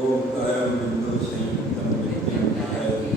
ओंकारं बिंदु संयुक्तं नित्यं ध्यायति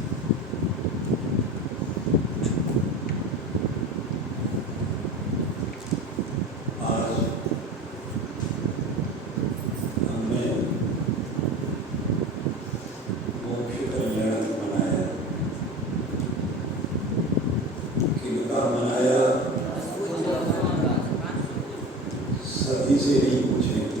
से नहीं पूछेंगे।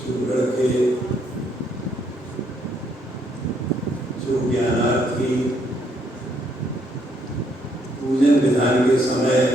चूगड़ के जो ज्ञानार्थी पूजन विधान के समय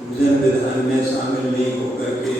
पूजन विधान में शामिल नहीं होकर के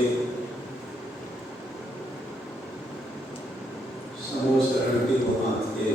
समूह शरण के वहां थे,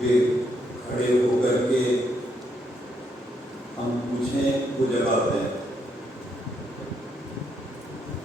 वे खड़े होकर के हम पूछें वो जवाब दें।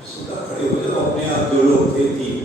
सीधा खड़े हो जाओ, अपने आप दो लोग थे तीन,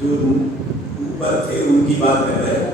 जो ऊपर थे उनकी बात कर रहे हैं।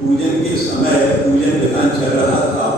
पूजन के समय पूजन विधान चल रहा था,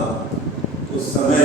उस समय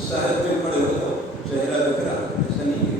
शहर में खड़े हो जाओ, चेहरा दिख रहा, ऐसा नहीं है।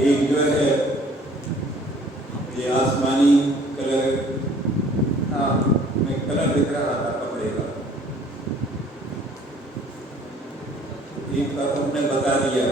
एक जो है ये आसमानी कलर, हाँ मैं कलर दिख रहा था कपड़े का, एक का तुमने बता दिया,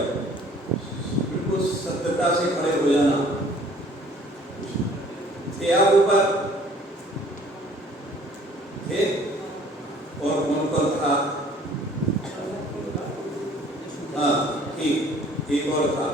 बिल्कुल सत्यता से खड़े हो जाना। थे आप ऊपर थे और कौन कौन था? हाँ ठीक, एक और था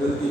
जल्दी।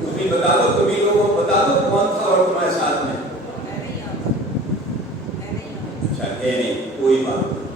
तुम्ही बता दो, तुम्ही लोगों को बता दो कौन था और तुम्हारे साथ में। अच्छा है नहीं, कोई बात नहीं।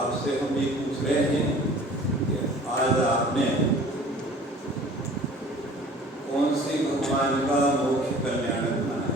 आपसे हम ये पूछ रहे हैं कि आज आपने कौन से भगवान का मोक्ष कल्याण बनाया है?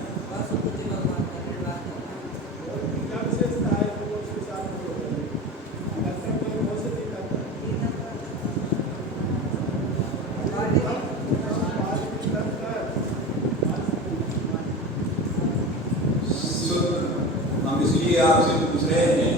हम इसलिए आपसे पूछ रहे हैं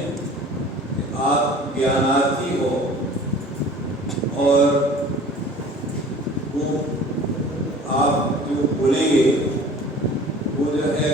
कि आप ज्ञानार्थी हो और वो आप जो बोलेंगे वो जो है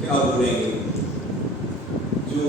क्या बोलेंगे? जो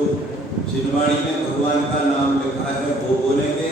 चिन्हवाणी में भगवान का नाम लिखा है वो बोलेंगे,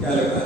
क्या लिखा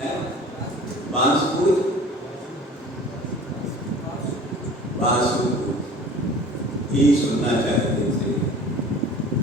है? बांसुर बांसुर, यही सुनना चाहते थे।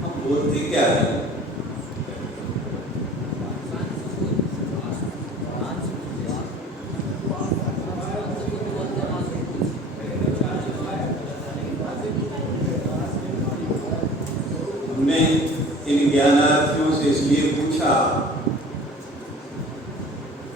हम बोलते क्या है? हमने इन ज्ञानार्थियों से इसलिए पूछा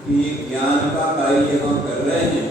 कि ज्ञान का कार्य हम कर रहे हैं,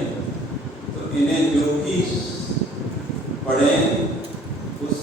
तो इन्हें जो भी पढ़ें उस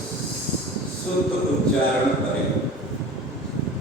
शुद्ध उच्चारण करें।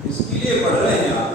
इसके लिए पढ़ रहे हैं। आप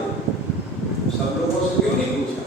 सब लोगों से क्यों नहीं पूछा?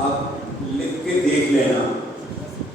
आप लिख के देख लेना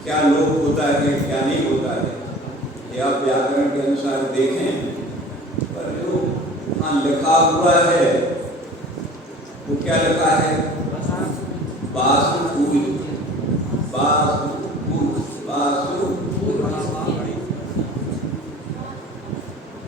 क्या लोप होता है क्या नहीं होता है, या व्याकरण के अनुसार देखें। पर जो हाँ लिखा हुआ है वो क्या लिखा है? बासुपुर, बासुपुर, बासुपुर।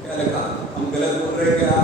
क्या लिखा? हम गलत बोल रहे क्या?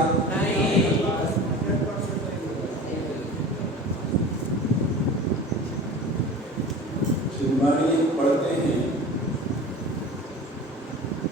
शिववाणी पढ़ते हैं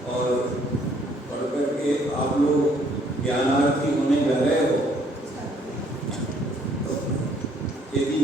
और पढ़ करके आप लोग ज्ञानार्थी होने जा रहे हो। तो यदि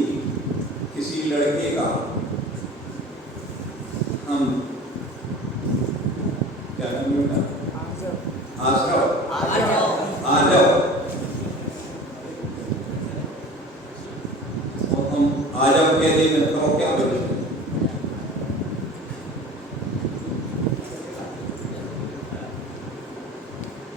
किसी लड़के का हम क्या नाम है उनका? आश्रव, आ जाओ, और हम आ जाओ कहते हैं तो क्या बोले?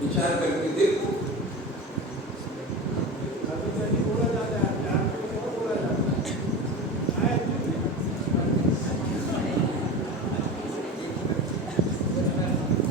विचार करके देखो।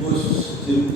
वो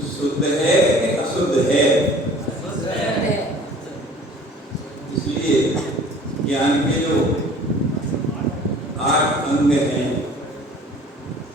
शुद्ध है कि अशुद्ध है? इसलिए ज्ञान के जो 8 अंग हैं,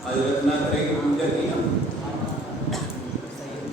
आज रत्नात्रय की पूजा की ना,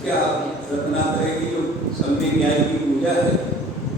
क्या रत्नात्रय की जो सम्यक ज्ञान की पूजा है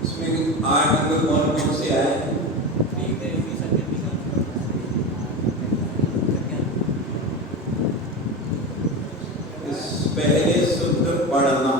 उसमें 8 अंग कौन कौन से आए हैं? पहले शुद्ध पढ़ना,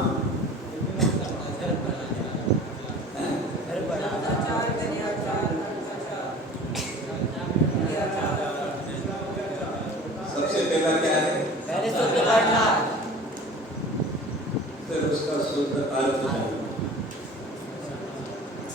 सबसे पहला क्या है? पहले शुद्ध पढ़ना, फिर उसका शुद्ध अर्थ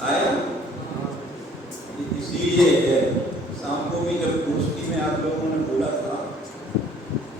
आया। इसीलिए है शाम को भी जब गोष्ठी में आप लोगों ने बोला था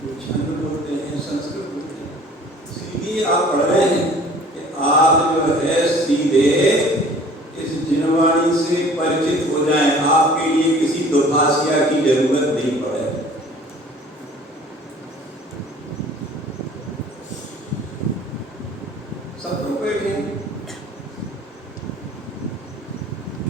तो छंद बोलते हैं, संस्कृत बोलते हैं, इसीलिए आप पढ़ रहे हैं कि आप जो है सीधे इस जिनवाणी से परिचित हो जाएं, आपके लिए किसी दुभाषिया की जरूरत नहीं पड़े। सब लोग बैठे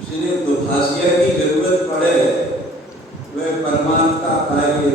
जिन्हें दुभाषिया की जरूरत पड़े वह परमार्थ का कार्य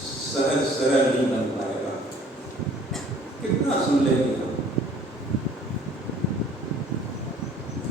सहज सरल नहीं बन पाएगा। कितना सुन लेंगे हम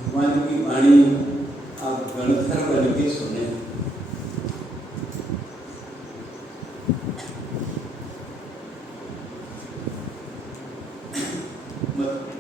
भगवान की वाणी, आप गणधर बन के सुने।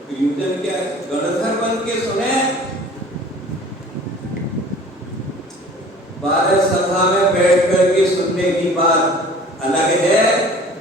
प्रयोजन क्या है? गणधर बन के सुने। 12 सभा में बैठ करके सुनने की बात अलग है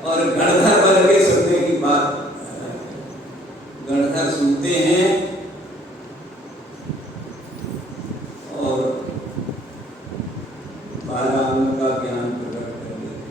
और गणधर बन के सुनने की बात। गणधर सुनते हैं और 12 अंग का ज्ञान प्रकट कर देते हैं,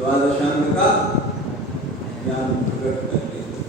12 अंग का ज्ञान प्रकट कर देते।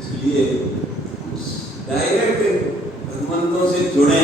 इसलिए डायरेक्ट भगवंतों से जुड़े,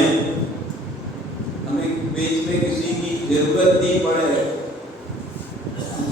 हमें बीच में किसी की जरूरत नहीं पड़े,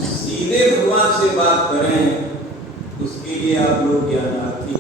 सीधे भगवान से बात करें, उसके लिए आप लोग ज्ञानार्थी।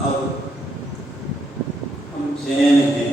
अब हम जैन हैं,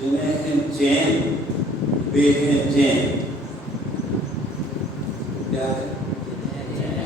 जिन्हें हैं जैन, वे हैं जैन। क्या है?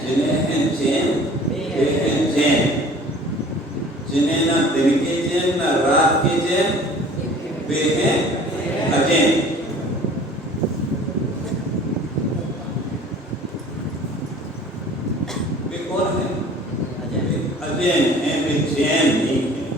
जिन्हें हैं जैन वे हैं जैन। जिन्हें ना दिन के जैन ना रात के जैन, वे हैं अजैन। वे कौन है? अजैन हैं, वे जैन नहीं है।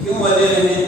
क्यों अजैन है?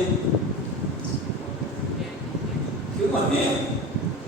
क्यों है?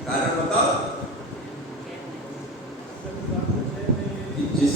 कारण बताओ।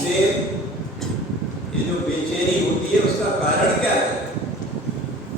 से ये जो बेचैनी होती है उसका कारण क्या है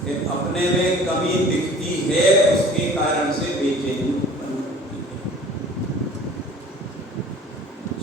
कि अपने में कमी दिखती है, उसके कारण से बेचैनी उत्पन्न होती है।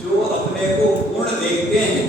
जो अपने को गुण देखते हैं,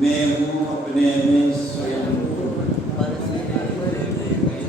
मैं हूँ अपने में स्वयं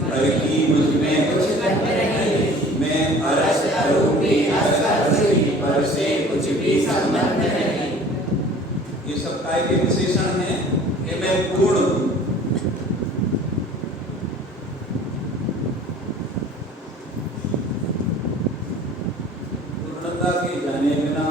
पर की मुझ में कुछ नहीं, मैं अरस अरूपी पर से कुछ भी संबंध नहीं। ये सब काय के विशेषण हैं कि मैं पूर्ण हूँ। पूर्णता के जाने बिना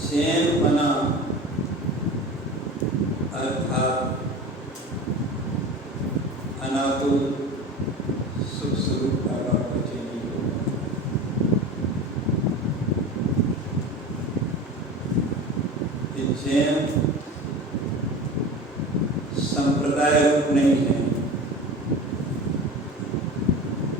चैन बना अर्थात अनाकुल सुख स्वरूप का परिचय नहीं होगा। ये चैन संप्रदाय रूप नहीं है,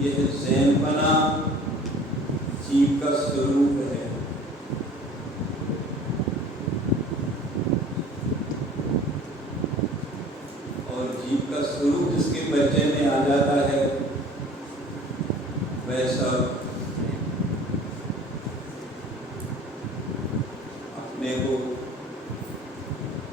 यह चैनपना जीव का स्वरूप है। और जीव का स्वरूप जिसके परिचय में आ जाता है वह सब अपने को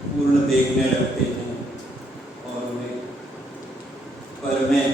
पूर्ण देखने लगते हैं और उन्हें पर में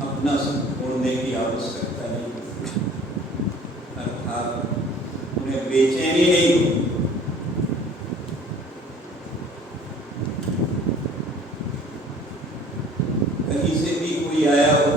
अपना सुख छोड़ने की आवश्यकता नहीं, अर्थात उन्हें बेचैनी नहीं होती। कहीं से भी कोई आया हो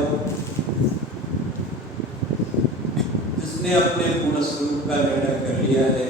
जिसने अपने पूर्ण स्वरूप का निर्णय कर लिया है,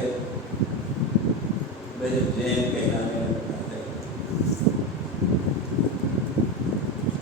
वह जैन कहलाने लगता है।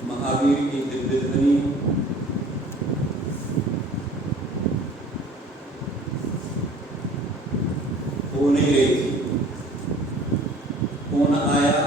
महावीर की दिव्य ध्वनि हो नहीं रही थी। कौन आया?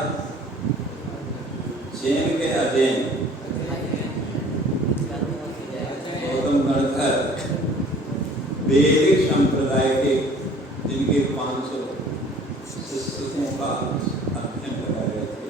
जैन के अजैन गौतम गणधर वैदिक संप्रदाय के, जिनके 500 शिष्यों का अध्ययन करा रहे थे।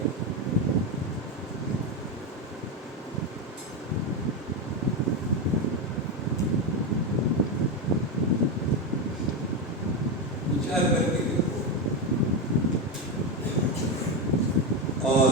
विचार करके देखो। और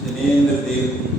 जनेन्द्र देव की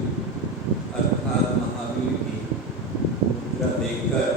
अर्थात महावीर की मुद्रा देखकर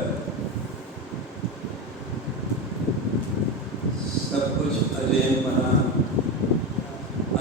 सब कुछ अजैन बना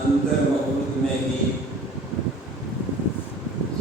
अंतर मुहूर्त में ही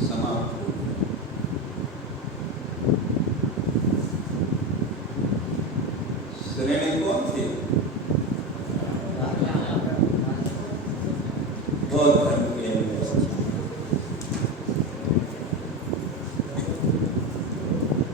समाप्त हो गया। श्रेणी कौन थे? बौद्ध धर्म के अनुयायी।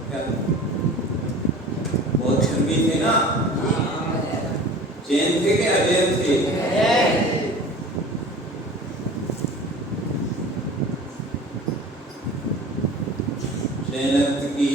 क्या बौद्ध धर्मी थे ना? जैन थे कि अजैन थे? जैनत्व की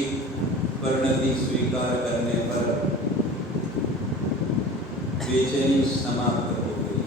परिणति स्वीकार करने पर बेचैनी समाप्त हो गई।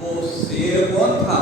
वो शेर कौन था?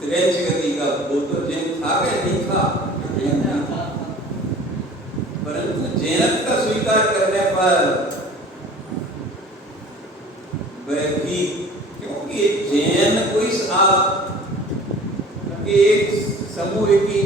त्रेच गति का वो तो जैन था क्या? नहीं था। परंतु जैनत्व का स्वीकार करने पर वह भी, क्योंकि जैन कोई एक समूह की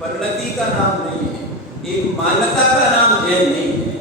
परिणति का नाम नहीं है, एक मान्यता का नाम जैन नहीं है।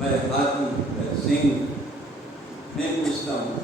वह हाथी, वह सिंह। मैं पूछता हूँ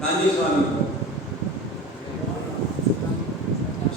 कांजी स्वामी को,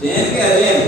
जैन के अजैन?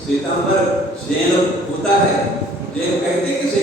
श्वेतांबर जैन होता है? जैन कहते किसे?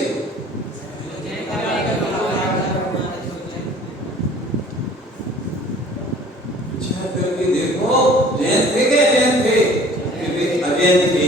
अच्छा करके देखो, जैन थे क्या? जैन थे कि वे अजैन थे?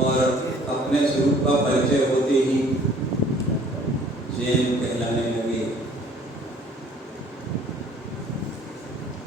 और अपने स्वरूप का परिचय होते ही जैन कहलाने लगे।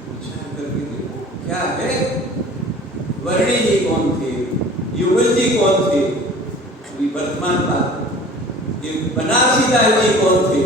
अच्छा करके देखो क्या है? वर्णी जी कौन थे? युगल जी कौन थे? अभी वर्तमान बात। ये बनारसीदास जी कौन थे?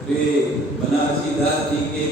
अरे बनारसीदास जी के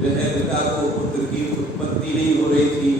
जो है पिता को पुत्र की उत्पत्ति नहीं हो रही थी।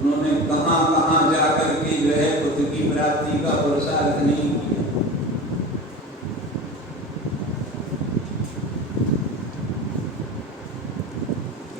उन्होंने कहाँ कहाँ जा करके जो है पुत्र की प्राप्ति का पुरुषार्थ नहीं किया।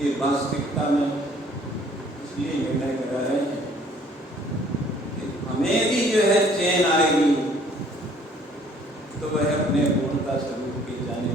ये वास्तविकता में इसलिए निर्णय करा है कि हमें भी जो है चैन आएगी तो वह अपने पूर्णता स्वरूप के जाने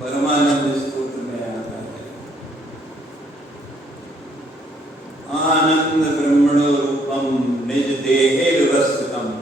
परमानंद स्तोत्र में आता है, आनंद ब्रह्मणो रूपम निज देहेर्वस्थितम्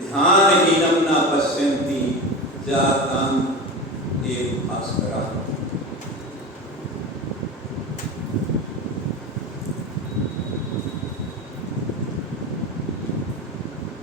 ध्यानहीनं न पश्यन्ति जातान् एव भास्करः।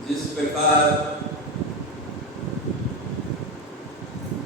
जिस प्रकार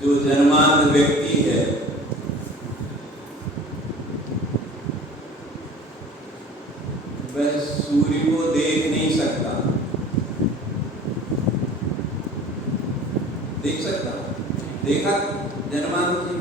जो जन्मांध व्यक्ति है वह सूर्य को देख नहीं सकता। देख सकता? देखा जन्मांध जी?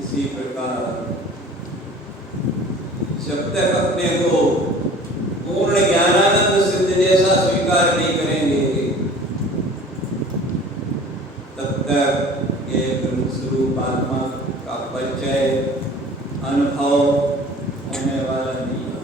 इसी प्रकार जब तक अपने को पूर्ण ज्ञानानंद सिद्ध जैसा स्वीकार नहीं करेंगे तब तक ये ब्रह्म स्वरूप आत्मा का परिचय अनुभव होने वाला नहीं है।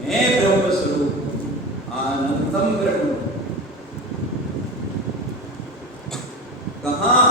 मैं ब्रह्म स्वरूप आनंदम ब्रह्म। कहाँ?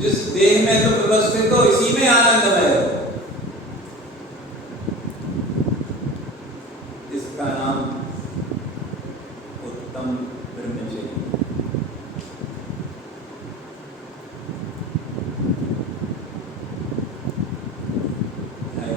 जिस देह में तुम व्यवस्थित हो इसी में आनंदमय हो। इसका नाम उत्तम ब्रह्मचर्य है।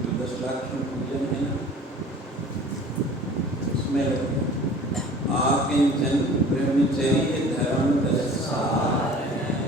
जो 10 लाख पूजन है ना, उसमें आकिंचन ब्रह्मचर्य धर्म 10 सार हैं।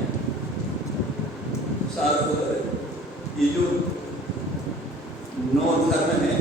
सार हो गए। ये जो 9 धर्म है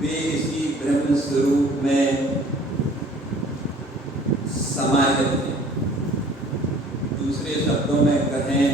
वे इसी ब्रह्म स्वरूप में समाहित हैं। दूसरे शब्दों में कहें,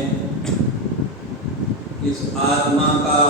इस आत्मा का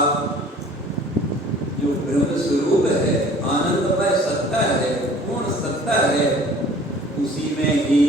जो ब्रह्म स्वरूप है, आनंदमय सत्ता है, पूर्ण सत्ता है, उसी में ही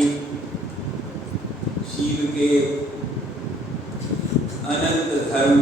शिव के अनंत धर्म,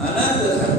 अनंत धर्म,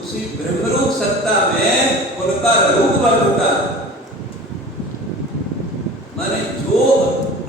उसी ब्रह्मरूप सत्ता में उनका रूप वर्धता। माने जो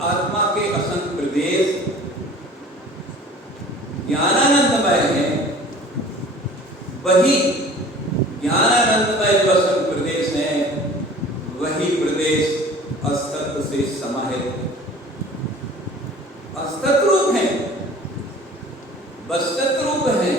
आत्मा के असंग प्रदेश ज्ञानानंदमय है, वही ज्ञानानंदमय जो असंग प्रदेश है, वही प्रदेश अस्तित्व से समाहित है। अस्तित्व रूप है, वस्तुत्व रूप है।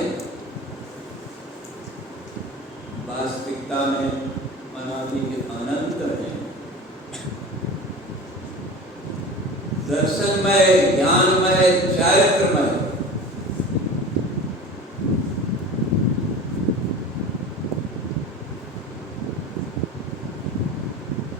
वास्तविकता में अनादि के अनंत है। दर्शनमय, ज्ञानमय, चारित्रमय।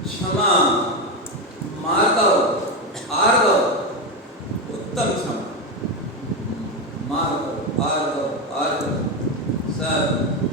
क्षमा, मार्दव, आर्दव, उत्तम क्षमा, मार्दव, आर्दव, सब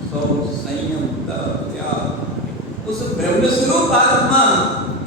शौच, संयम, तप, त्याग, उस ब्रह्मस्वरूप आत्मा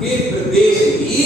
के प्रदेश ही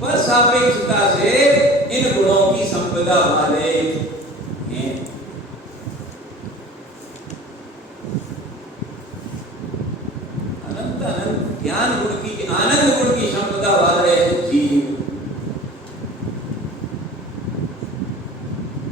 पर सापेक्षता से इन गुणों की संपदा वाले हैं। अनंत अनंत ज्ञान गुण की, आनंद गुण की संपदा वाले जीव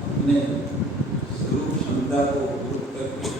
अपने स्वरूप क्षमता को भूल करके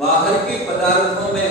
बाहर के पदार्थों में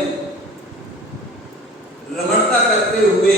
रमणता करते हुए,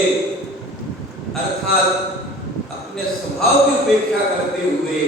अर्थात अपने स्वभाव की उपेक्षा करते हुए,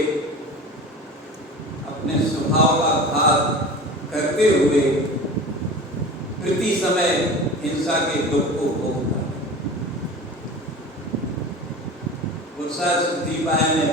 अपने स्वभाव का घात करते हुए प्रति समय हिंसा के दुख को भोगता है। पुरुषार्थ सिद्धि पाए में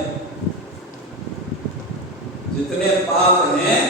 जितने पाप हैं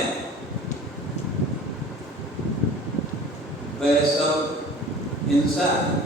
वह सब हिंसा है।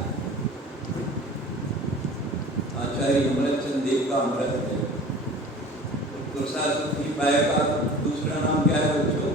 आचार्य अमृतचंद देव का अमृत है। पुरुषार्थ सिद्धि पाए का दूसरा नाम क्या है बच्चों?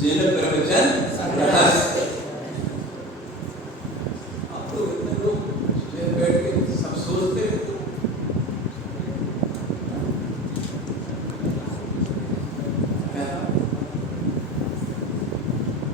जिन प्रवचन रहस्य। आप लोग इतने लोग बैठ के सब सोचते हैं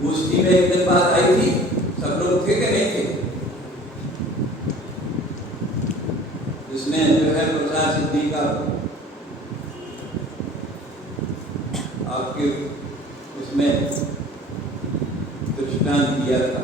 गोष्ठी में एक दिन बात आई थी, सब लोग थे कि नहीं थे? जिसने जो है पुरुषार्थ सिद्धि का आपके उसमें दृष्टांत दिया था।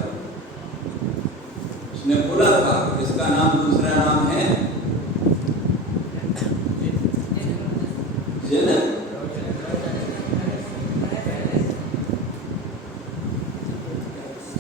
उसने बोला था इसका नाम, दूसरा नाम है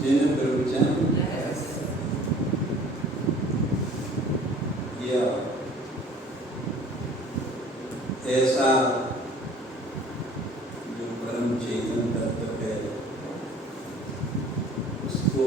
जिन प्रवचन या ऐसा जो परम चेतन तत्व है उसको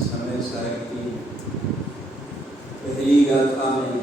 समय सार की पहली गाथा में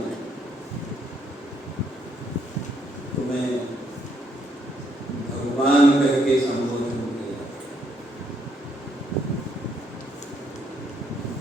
तुम्हें भगवान कह के संबोधन किया।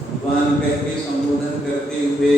भगवान कह के संबोधन करते हुए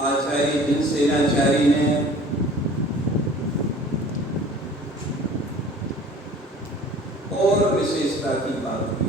आचार्य जिनसेनाचार्य ने और विशेषता की बात की।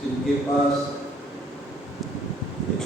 जिनके पास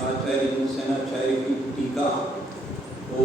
आचार्य जिनसेनाचार्य की टीका हो,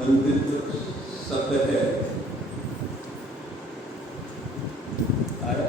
बंदित्व शब्द है आया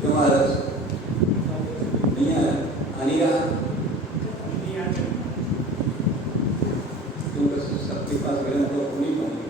क्यों आ रहा नहीं आया? आने रहा क्योंकि सबके पास ग्रंथ तो नहीं पहुंचे।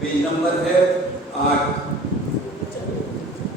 पेज नंबर है 8।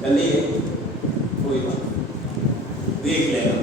चलिए कोई बात देख लेना,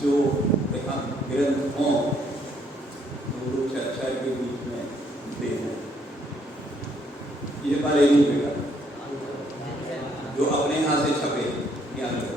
जो ग्रंथ हों गुरु चर्चा के बीच में देना। ये वाले नहीं बेटा जो अपने यहाँ से छपे ज्ञान रखो।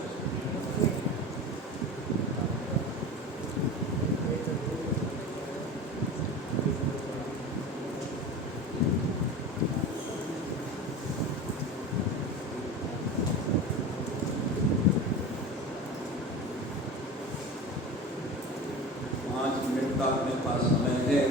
का अपने पास समय है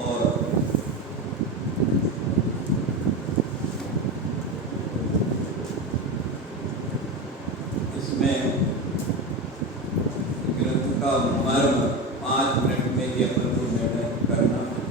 और इसमें ग्रंथ का मर्म 5 मिनट में ही अपन को निर्णय करना है।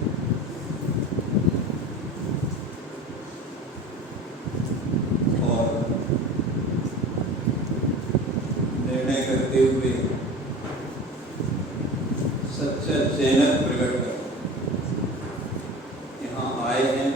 और निर्णय करते हुए सच्चा जैनत प्रकट कर यहाँ आए हैं।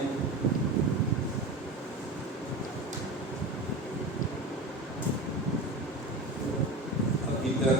अभी तक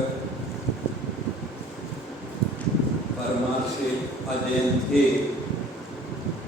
परमार से अजैन थे,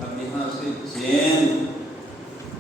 अब यहाँ से जैन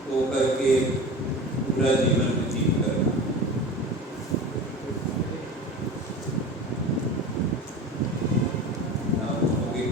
होकर के पूरा जीवन व्यतीत करना।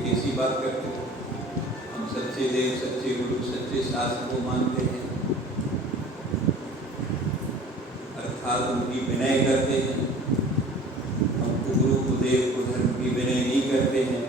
कैसी बात करते हो, हम सच्चे देव, सच्चे गुरु, सच्चे शास्त्र को मानते हैं, अर्थात उनकी विनय करते हैं। हम गुरु को, देव को, धर्म की विनय नहीं करते हैं।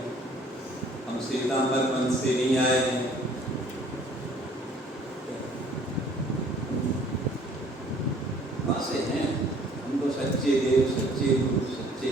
हम सीतामढ़ मन से नहीं आए हैं। कहाँ से हैं हम? तो सच्चे देव, सच्चे गुरु, सच्चे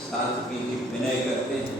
शास्त्र की विनय करते हैं।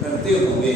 करते होंगे,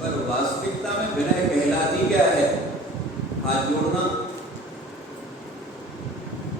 पर वास्तविकता में विनय कहलाती क्या है? हाथ जोड़ना,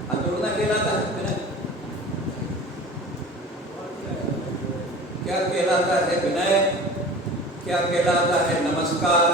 हाथ जोड़ना कहलाता है विनय? क्या कहलाता है विनय? क्या कहलाता है नमस्कार?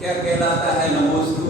क्या कहलाता है नमोस्तु?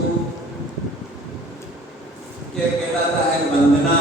क्या कहलाता है वंदना?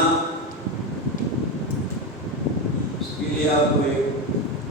आपको एक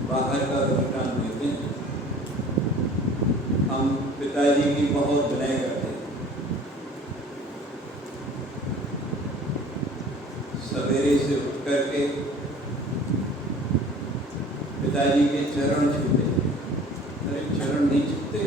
बाहर का दृष्टांत देते हैं। हम पिताजी की बहुत विनय करते हैं। सवेरे से उठ करके पिताजी के चरण छूते। अरे चरण नहीं छूते,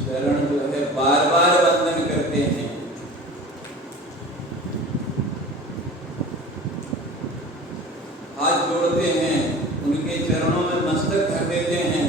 चरण जो है बार बार वंदन करते हैं। हाथ जोड़ते हैं, उनके चरणों में मस्तक धर देते हैं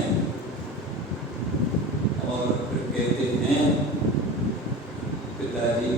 और फिर कहते हैं पिताजी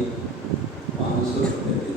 500 रुपये दे।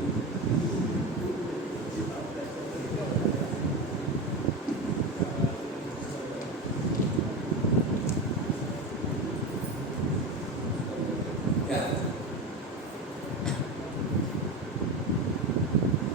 क्या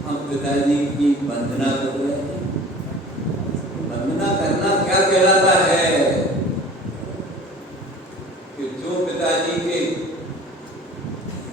हम पिताजी की वंदना कर रहे हैं? वंदना करना क्या कहलाता है? कि जो पिताजी के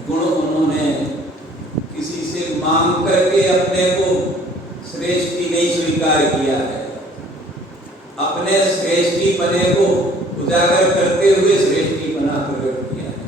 गुण उन्होंने किसी से मांग करके अपने को श्रेष्ठी नहीं स्वीकार किया है, अपने श्रेष्ठी पने को उजागर करते हुए श्रेष्ठी पना प्रकट किया है।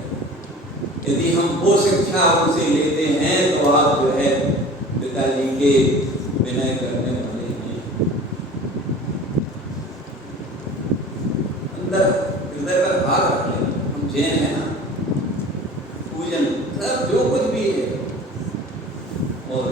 यदि हम वो शिक्षा उनसे लेते हैं तो आप जो है पिताजी के विनय करने वाले हैं। अंदर हृदय पर हाथ रख लें। हम जैन हैं ना, पूजन सब जो कुछ भी है, और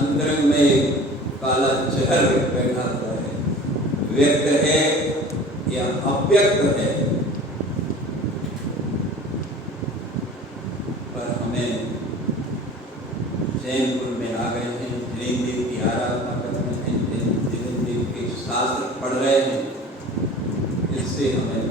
अंतरंग में काला जहर बैठा हुआ है, व्यक्त है या अव्यक्त है, पर हमें जैन कुल में आ गए हैं, जैन देव की आराधना कर रहे हैं, जैन देव के शास्त्र पढ़ रहे हैं। इससे हमें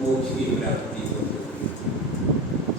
मोक्ष की प्राप्ति हो सकती है।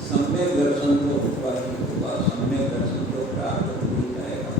सम्यक दर्शन तो होगा ही होगा, सम्यक दर्शन तो प्राप्त हो ही जाएगा।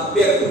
अव्यक्त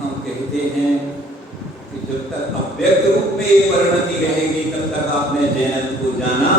हम कहते हैं कि जब तक अव्यक्त रूप में ये परिणति रहेगी तब तक आपने जैनत्व को जाना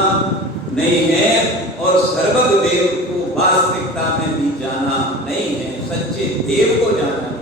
नहीं है, और सर्वज्ञ देव को वास्तविकता में भी जाना नहीं है, सच्चे देव को जाना नहीं।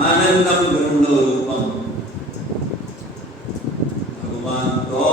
आनंदम ब्रह्मणो रूपम, भगवान तो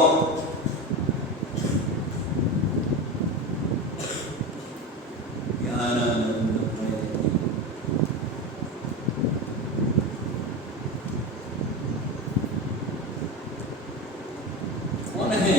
ज्ञानानंद कौन है?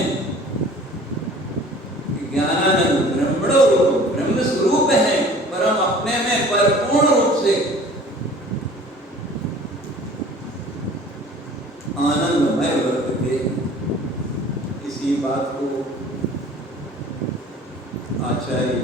ज्ञानानंद ब्रह्मणो रूप, ब्रह्म स्वरूप है, पर हम अपने में परिपूर्ण रूप से आनंदमय वर्तते। इसी बात को आचार्य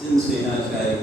जिनसेनाचार्य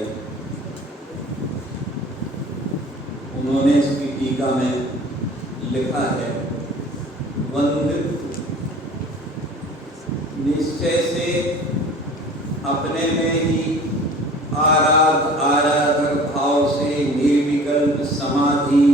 टीका में लिखा है, वंदित निश्चय से अपने में ही आराधक भाव से निर्विकल्प समाधि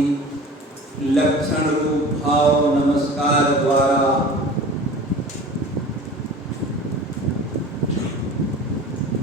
लक्षण रूप भाव नमस्कार द्वारा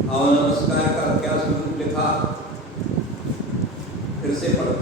भाव नमस्कार का क्या स्वरूप लिखा, फिर से पढ़ो।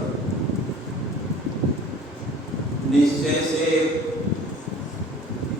निश्चय से,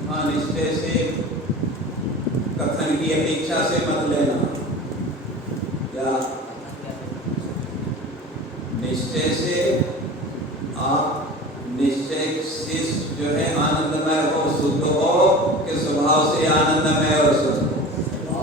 हाँ निश्चय से कथन की अपेक्षा से मत लेना, या निश्चय से आप निश्चय से जो है आनंदमय हो, शुद्ध हो कि स्वभाव से आनंदमय और शुद्ध हो,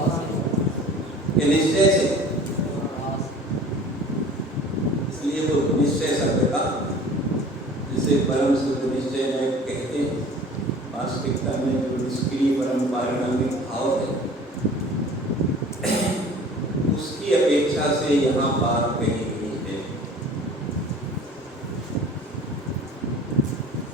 कि निश्चय से, इसलिए वो निश्चय शब्द का जिसे परम शुद्ध निश्चय नहीं कहते हैं, वास्तविकता में जो निष्क्रिय परम पारमार्थिक भाव है उसकी अपेक्षा से यहाँ बात कही गई है।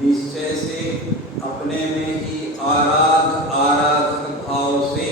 निश्चय से अपने में ही आराधक भाव से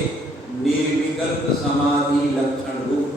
निर्विकल्प समाधि लक्षण रूप,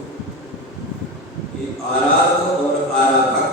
ये आराध और आराधक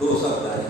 दो शब्द आए,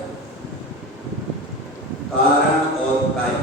कारण और कार्य।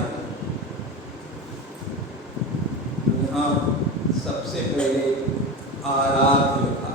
यहाँ सबसे पहले आराध्य लिखा,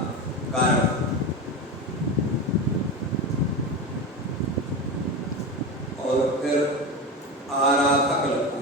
कारण, और फिर आराधक लिखा।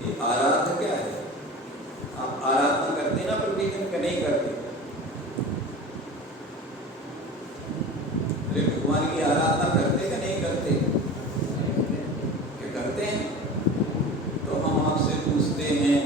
ये आराध्य क्या है? आप आराधना करते हैं ना प्रतिदिन, का नहीं करते? अरे भगवान की आराधना करते का नहीं करते? क्या करते हैं? तो हम आपसे पूछते हैं,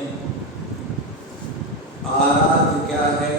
आराध्य क्या है?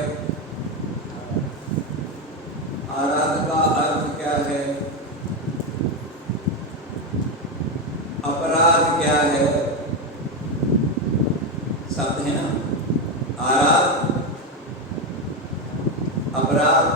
आराध्य का अर्थ क्या है? अपराध क्या है? शब्द है ना, आराध, अपराध।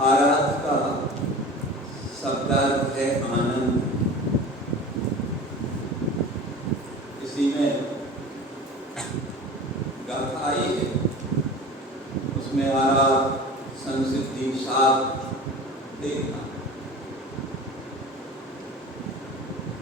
आराध का शब्दार्थ है आनंद। इसी में गाथा आई है, उसमें आराध संसिद्धि सात देखना,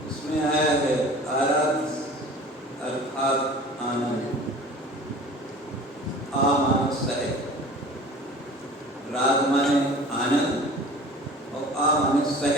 उसमें आया है आराध अर्थात आनंद। आ माने सह, राध माने आनंद और आ माने सह।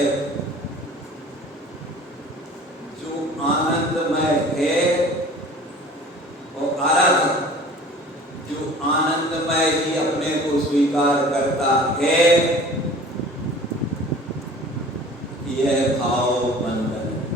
जो आनंदमय है और आराधक जो आनंदमय ही अपने को स्वीकार करता है, यह भाव बंधन है।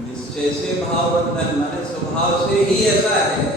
निश्चय से भाव बंधन माने स्वभाव से ही ऐसा है।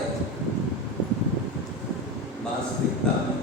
वास्तविकता में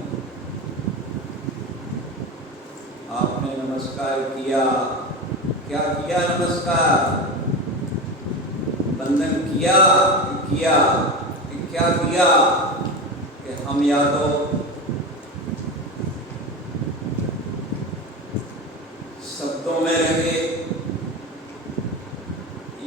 आपने नमस्कार किया, क्या किया? नमस्कार, बंधन किया, क्या किया कि हम या तो शब्दों में रहे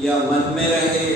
या मन में रहे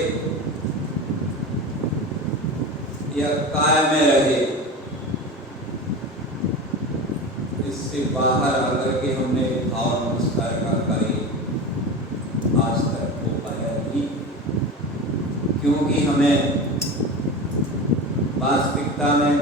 या काय में रहे, इससे बाहर आकर के हमने भाव नमस्कार का करे आज तक हो पाया नहीं, क्योंकि हमें वास्तविकता में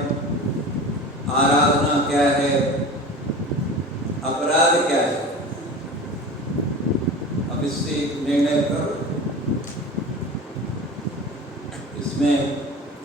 आराधना क्या है, अपराध क्या है, अब इससे निर्णय करो। इसमें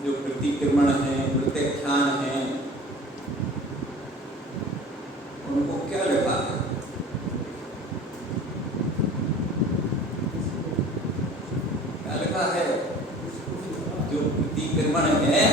जो प्रतिक्रमण है, प्रत्याख्यान है, उनको क्या लिखा है? क्या लिखा है? जो प्रतिक्रमण है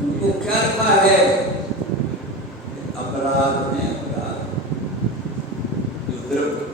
उनको क्या लिखा है? अपराध है, अपराध। जो द्रव्य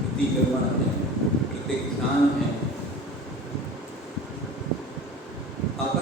प्रतिक्रमण है, प्रत्याख्यान है,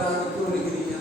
महाराज ने क्यों लिख दिया?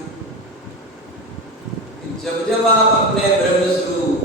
जब जब आप अपने ब्रह्म स्वरूप,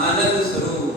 आनंद स्वरूप,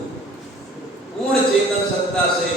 पूर्ण चेतन सत्ता से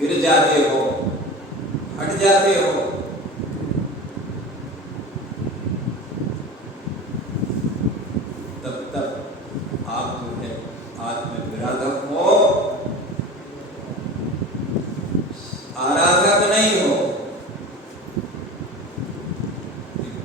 गिर जाते हो, हट जाते हो, तब तक आप जो है आत्म विराधक हो, आराधक नहीं हो।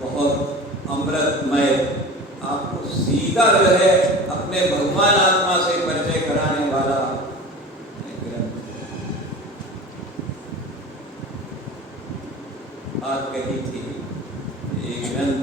बहुत अमृतमय आपको सीधा जो है अपने भगवान आत्मा से परिचय कराने वाला ग्रंथ। बात कही थी, ये ग्रंथ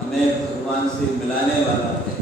हमें भगवान से मिलाने वाला है।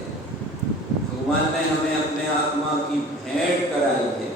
भगवान ने हमें अपने आत्मा की भेंट कराई है।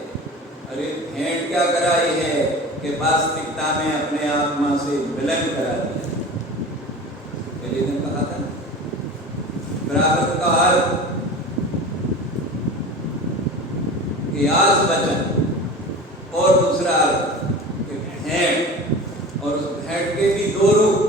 अरे भेंट क्या कराई है कि वास्तविकता में अपने आत्मा से मिलन करा दिया। पहले दिन कहा था विरागत का अर्थ आज वचन, और दूसरा अर्थ भेंट, और उस भेंट के भी दो रूप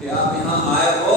कि आप यहाँ आए हो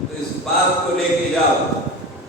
तो इस बात को लेके जाओ।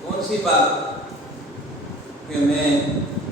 कौन सी बात? कि मैं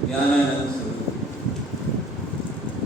ज्ञानानंद स्वरूप,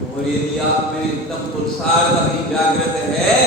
और यदि आप में एकदम पुरुषार्थ अभी जागृत है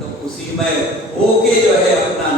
तो उसी में होके जो है अपना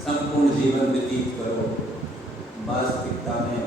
संपूर्ण जीवन व्यतीत करो। वास्तविकता में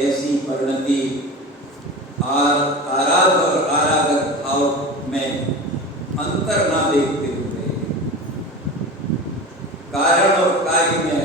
ऐसी परिणति आराध और आराधक भाव में अंतर ना देखते हुए, कारण और कार्य में